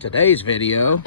Today's video,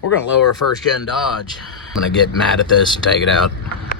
we're gonna lower a first gen Dodge. I'm gonna get mad at this and take it out.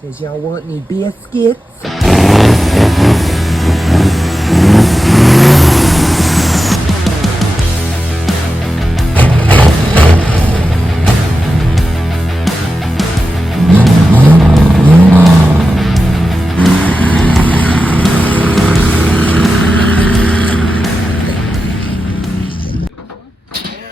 Says y'all want any biscuits?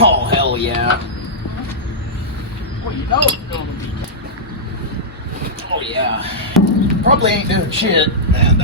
Oh, hell yeah. Well, you know it's gonna be. Oh, yeah. Probably ain't doing shit. Man,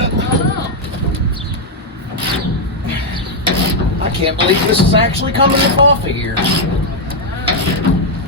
I can't believe this is actually coming up off of here.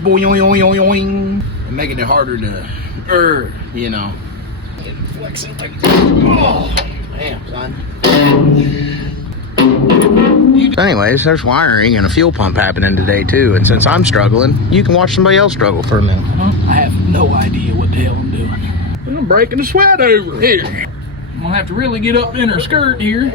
Boing, and making it harder to, you know. Flexing like, oh, damn, son. Anyways, there's wiring and a fuel pump happening today too, and since I'm struggling, you can watch somebody else struggle for a minute. I have no idea what the hell I'm doing. I'm breaking a sweat over here. I'm gonna have to really get up in her skirt here.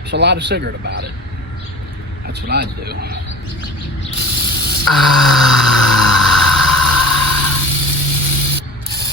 There's a lot of cigarette about it. That's what I'd do.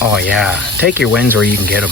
Oh yeah, take your wins where you can get them.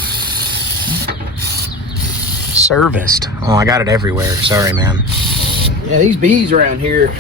Serviced. Oh, I got it everywhere. Sorry, man. Yeah, these bees around here,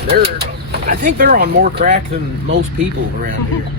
I think they're on more crack than most people around here.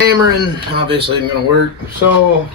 Hammering obviously isn't gonna work, so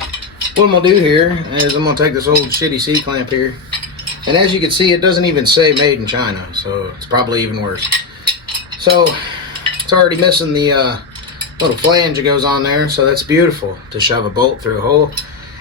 what I'm gonna do here is I'm gonna take this old shitty C-clamp here, and as you can see, it doesn't even say made in China, so it's probably even worse. So it's already missing the little flange that goes on there, so that's beautiful to shove a bolt through a hole.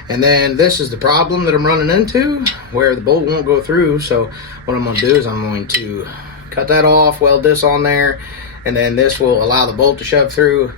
And then this is the problem that I'm running into, where the bolt won't go through. So what I'm gonna do is I'm going to cut that off, weld this on there, and then this will allow the bolt to shove through,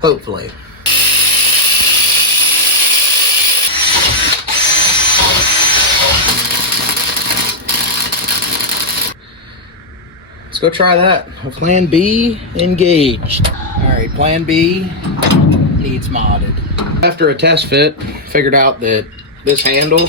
hopefully. Let's go try that. Plan B engaged. Alright, plan B needs modded. After a test fit, figured out that this handle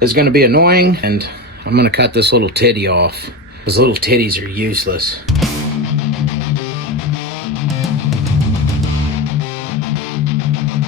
is going to be annoying, and I'm going to cut this little titty off. Those little titties are useless.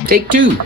Take two.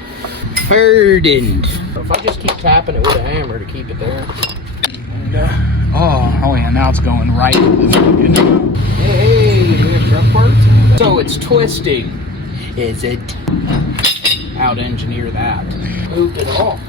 Hardened. So if I just keep tapping it with a hammer to keep it there. And, oh yeah, now it's going right. Hey, we have truck parts? So it's twisting, is it? How to engineer that. Moved it off.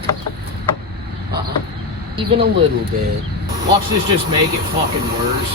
Even a little bit. Watch this just make it fucking worse.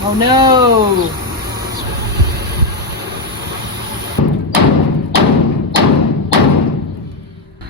Oh no!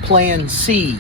Plan C.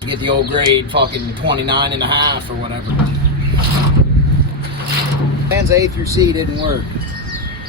Get the old grade fucking 29 and a half or whatever. Plans A through C didn't work,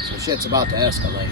so shit's about to escalate.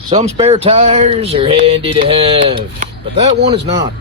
Some spare tires are handy to have, but that one is not.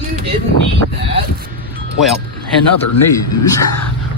You didn't need that. Well, in other news,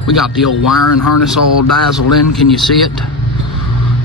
we got the old wiring harness all dazzled in. Can you see it?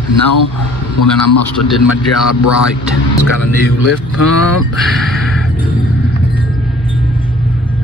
No? Well, then I must have did my job right. It's got a new lift pump.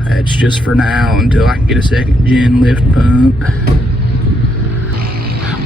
That's just for now until I can get a second gen lift pump.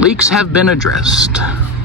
Leaks have been addressed.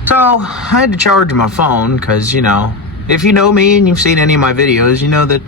So, I had to charge my phone because, you know, if you know me and you've seen any of my videos, you know that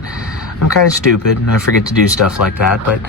I'm kind of stupid and I forget to do stuff like that. But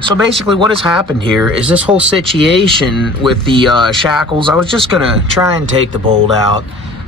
So basically what has happened here is this whole situation with the shackles. I was just gonna try and take the bolt out,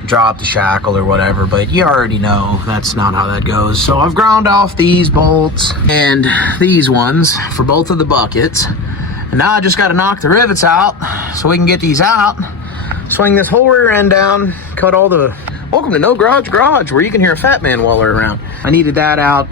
drop the shackle or whatever, but you already know that's not how that goes. So I've ground off these bolts and these ones for both of the buckets. And now I just gotta knock the rivets out so we can get these out, swing this whole rear end down, cut all the, welcome to No Garage Garage, where you can hear a fat man while they're around. I needed that out.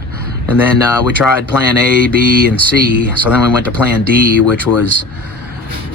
And then we tried plan A, B, and C. So then we went to plan D, which was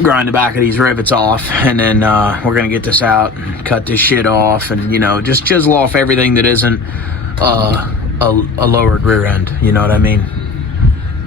grind the back of these rivets off. And then we're going to get this out, and cut this shit off, and, you know, just chisel off everything that isn't a lowered rear end. You know what I mean?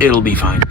It'll be fine.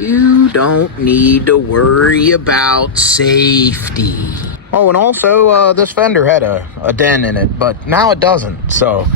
You don't need to worry about safety. Oh, and also this fender had a dent in it, but now it doesn't. So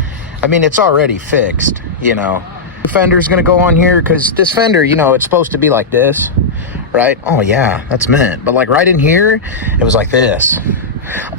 I mean, it's already fixed, you know. The fender's gonna go on here because this fender, you know, it's supposed to be like this, right? Oh yeah, that's meant. But like right in here, it was like this.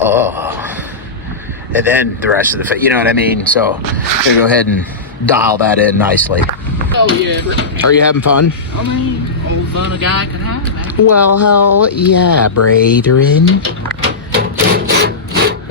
Oh. And then the rest of the, you know what I mean? So I'm gonna go ahead and dial that in nicely. Oh yeah. Are you having fun? I mean, all the fun a guy can have, man. Well, hell yeah, brethren.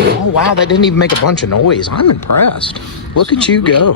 Oh wow, that didn't even make a bunch of noise. I'm impressed. Look at you go.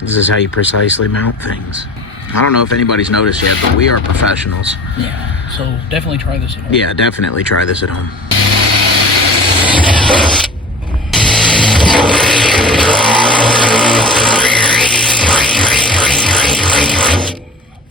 This is how you precisely mount things. I don't know if anybody's noticed yet, but we are professionals. Yeah, so definitely try this at home. Yeah, definitely try this at home.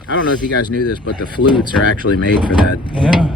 I don't know if you guys knew this, but the flutes are actually made for that. Yeah.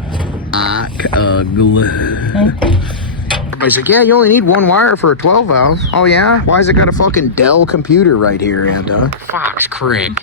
Everybody's like, yeah, you only need one wire for a 12 valve. Oh yeah? Why has it got a fucking Dell computer right here and Fox Creek?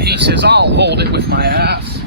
He says, I'll hold it with my ass.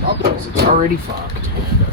It's already fucked.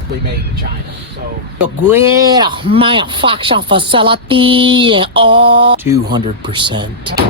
They made in China, so. The great manufacturing facility and all 200%.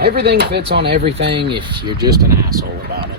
Everything fits on everything if you're just an asshole about it.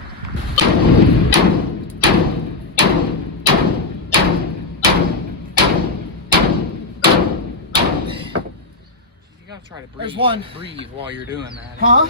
You gotta try to breathe. There's one. Breathe while you're doing that. Huh?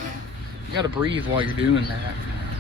You gotta breathe while you're doing that.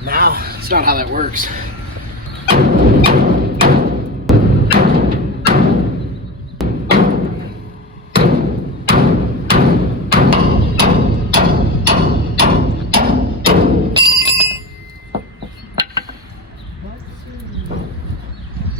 No, that's not how that works.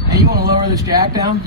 Hey, you want to lower this jack down?